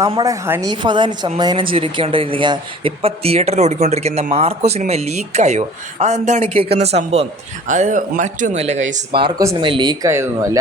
നമ്മുടെ ഹനീഫ് അദാൻ സംവിധാനം ചെയ്തുകൊണ്ടിരിക്കുന്ന ഇപ്പം തിയേറ്ററിൽ ഓടിക്കൊണ്ടിരിക്കുന്ന മാർക്കോ സിനിമ ലീക്കായോ? അതെന്താണ് കേൾക്കുന്ന സംഭവം? അത് മറ്റൊന്നുമല്ല ഗൈസ്, മാർക്കോ സിനിമ ലീക്കായതൊന്നുമല്ല.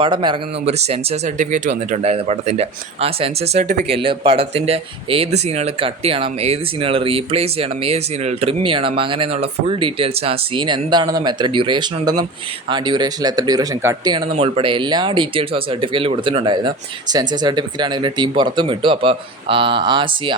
പടം ഇറങ്ങുന്നതിന് മുമ്പ് ഒരു സെൻസർ സർട്ടിഫിക്കറ്റ് വന്നിട്ടുണ്ടായിരുന്നു പടത്തിൻ്റെ. ആ സെൻസർ സർട്ടിഫിക്കറ്റിൽ പടത്തിൻ്റെ ഏത് സീനുകൾ കട്ട് ചെയ്യണം, ഏത് സീനുകൾ റീപ്ലേസ് ചെയ്യണം, ഏത് സീനുകൾ ട്രിം ചെയ്യണം, അങ്ങനെയെന്നുള്ള ഫുൾ ഡീറ്റെയിൽസ്, ആ സീൻ എന്താണെന്നും എത്ര ഡ്യൂറേഷൻ ഉണ്ടെന്നും ആ ഡ്യൂറേഷനിൽ എത്ര ഡ്യൂറേഷൻ കട്ട് ചെയ്യണമെന്നും ഉൾപ്പെടെ എല്ലാ ഡീറ്റെയിൽസും ആ സർട്ടിഫിക്കറ്റിൽ കൊടുത്തിട്ടുണ്ടായിരുന്നു. സെൻസർ സർട്ടിഫിക്കറ്റ് ആണ് ഇതിൻ്റെ ടീം പുറത്തും വിട്ടു. അപ്പോൾ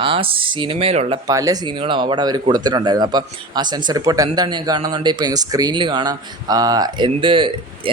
ആ സിനിമയിലുള്ള പല സീനുകളും അവിടെ അവർ കൊടുത്തിട്ടുണ്ടായിരുന്നു. അപ്പോൾ ആ സെൻസർ റിപ്പോർട്ട് എന്താണ് ഞാൻ കാണുന്നുണ്ടെങ്കിൽ ഇപ്പോൾ സ്ക്രീനിൽ കാണാം.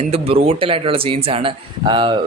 എന്ത് ബ്രൂട്ടലായിട്ടുള്ള സീൻസാണ്.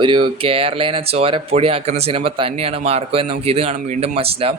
ഒരു കേരളീനെ ചോരപ്പൊടിയാക്കുന്ന സിനിമ തന്നെയാണ് മാർക്കോ എന്ന് നമുക്ക് ഇത് കാണുമ്പോൾ വീണ്ടും മനസ്സിലാവും.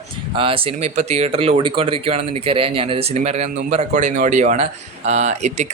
സിനിമ ഇപ്പോൾ തിയേറ്ററിൽ ഓടിക്കൊണ്ടിരിക്കുകയാണെന്ന് എനിക്കറിയാം. ഞാനൊരു സിനിമ ഇറങ്ങാൻ മുമ്പ് റെക്കോർഡ് ചെയ്യുന്ന ഓഡിയോ ആണ്.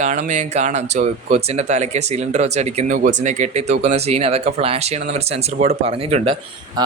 കാണുമ്പോൾ ഞാൻ കാണാം കൊച്ചിൻ്റെ തലയ്ക്ക് സിലിണ്ടർ വെച്ചടിക്കുന്നു, കൊച്ചിനെ കെട്ടി തൂക്കുന്ന സീൻ, അതൊക്കെ ഫ്ലാഷ് ചെയ്യണമെന്ന് ഒരു സെൻസർ ബോർഡ് പറഞ്ഞിട്ടുണ്ട്.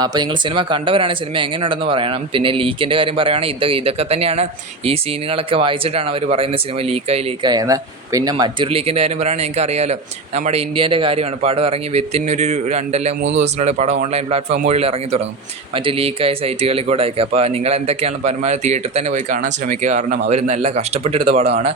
അപ്പോൾ നിങ്ങൾ സിനിമ കണ്ടവരാണ് സിനിമ എങ്ങനെയുണ്ടെന്ന് പറയണം. പിന്നെ ലീക്കിൻ്റെ കാര്യം പറയുകയാണെങ്കിൽ ഇതൊക്കെ തന്നെയാണ്. ഈ സീനുകളൊക്കെ വായിച്ചിട്ടാണ് അവർ പറയുന്നത് സിനിമ ലീക്കായെന്ന്. പിന്നെ മറ്റൊരു ലീക്കിൻ്റെ കാര്യം പറയുകയാണെങ്കിൽ എനിക്കറിയാമല്ലോ, നമ്മുടെ ഇന്ത്യേൻ്റെ കാര്യമാണ്. പടം ഇറങ്ങി വിത്തിൻ ഒരു 2 അല്ലെങ്കിൽ 3 ദിവസത്തിനുള്ളിൽ പടം ഓൺലൈൻ പ്ലാറ്റ്ഫോം വഴി ഇറങ്ങി തുടങ്ങും, മറ്റ് ലീക്കായ സൈറ്റുകളിൽ കൂടെ അയക്കുക. അപ്പോൾ നിങ്ങൾ എന്തൊക്കെയാണ് പരമാവധി തിയേറ്ററിൽ തന്നെ പോയി കാണാൻ ശ്രമിക്കുക. കാരണം അവർ നല്ല കഷ്ടപ്പെട്ടെടുത്ത പടമാണ്.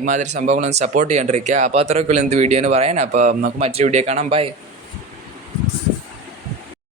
ഇമാതിരി സംഭവങ്ങളൊന്നും സപ്പോർട്ട് ചെയ്യാണ്ടിരിക്കുക. അപ്പോൾ അത്രയൊക്കെയുള്ള എന്ത് വീഡിയോ എന്ന് പറയാൻ. അപ്പോൾ നമുക്ക് മറ്റൊരു വീഡിയോ കാണാം. ബൈ.